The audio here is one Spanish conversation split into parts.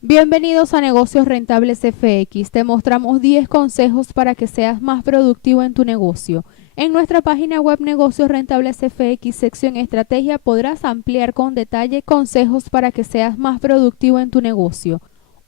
Bienvenidos a Negocios Rentables FX. Te mostramos 10 consejos para que seas más productivo en tu negocio. En nuestra página web Negocios Rentables FX, sección Estrategia, podrás ampliar con detalle consejos para que seas más productivo en tu negocio.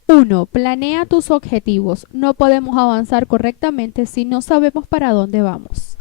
1. Planea tus objetivos. No podemos avanzar correctamente si no sabemos para dónde vamos.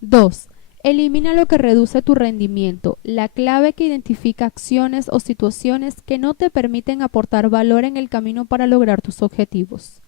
2. Elimina lo que reduce tu rendimiento, la clave que identifica acciones o situaciones que no te permiten aportar valor en el camino para lograr tus objetivos.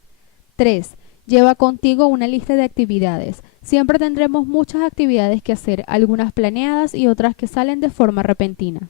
3. Lleva contigo una lista de actividades. Siempre tendremos muchas actividades que hacer, algunas planeadas y otras que salen de forma repentina.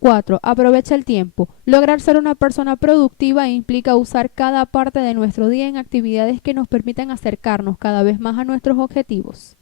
4. Aprovecha el tiempo. Lograr ser una persona productiva implica usar cada parte de nuestro día en actividades que nos permitan acercarnos cada vez más a nuestros objetivos.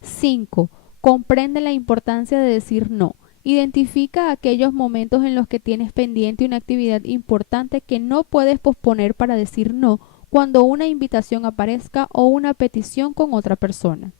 5. Comprende la importancia de decir no. Identifica aquellos momentos en los que tienes pendiente una actividad importante que no puedes posponer para decir no cuando una invitación aparezca o una petición con otra persona.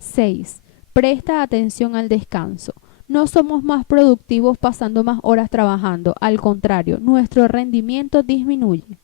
6. Presta atención al descanso. No somos más productivos pasando más horas trabajando, al contrario, nuestro rendimiento disminuye.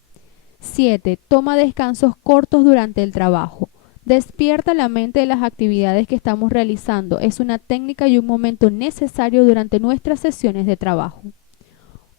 7. Toma descansos cortos durante el trabajo. Despierta la mente de las actividades que estamos realizando. Es una técnica y un momento necesario durante nuestras sesiones de trabajo.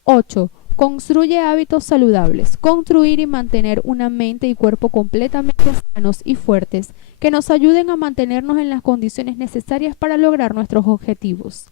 8. Construye hábitos saludables. Construir y mantener una mente y cuerpo completamente sanos y fuertes que nos ayuden a mantenernos en las condiciones necesarias para lograr nuestros objetivos.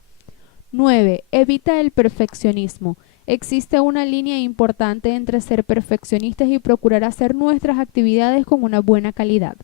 9. Evita el perfeccionismo. Existe una línea importante entre ser perfeccionistas y procurar hacer nuestras actividades con una buena calidad.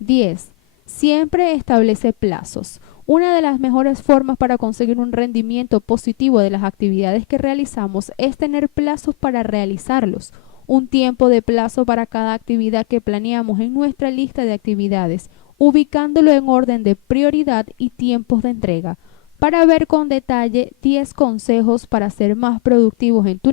10. Siempre establece plazos. Una de las mejores formas para conseguir un rendimiento positivo de las actividades que realizamos es tener plazos para realizarlos. Un tiempo de plazo para cada actividad que planeamos en nuestra lista de actividades, ubicándolo en orden de prioridad y tiempos de entrega. Para ver con detalle 10 consejos para ser más productivos en tu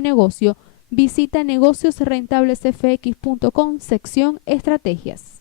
negocio, visita negociosrentablesfx.com, sección Estrategias.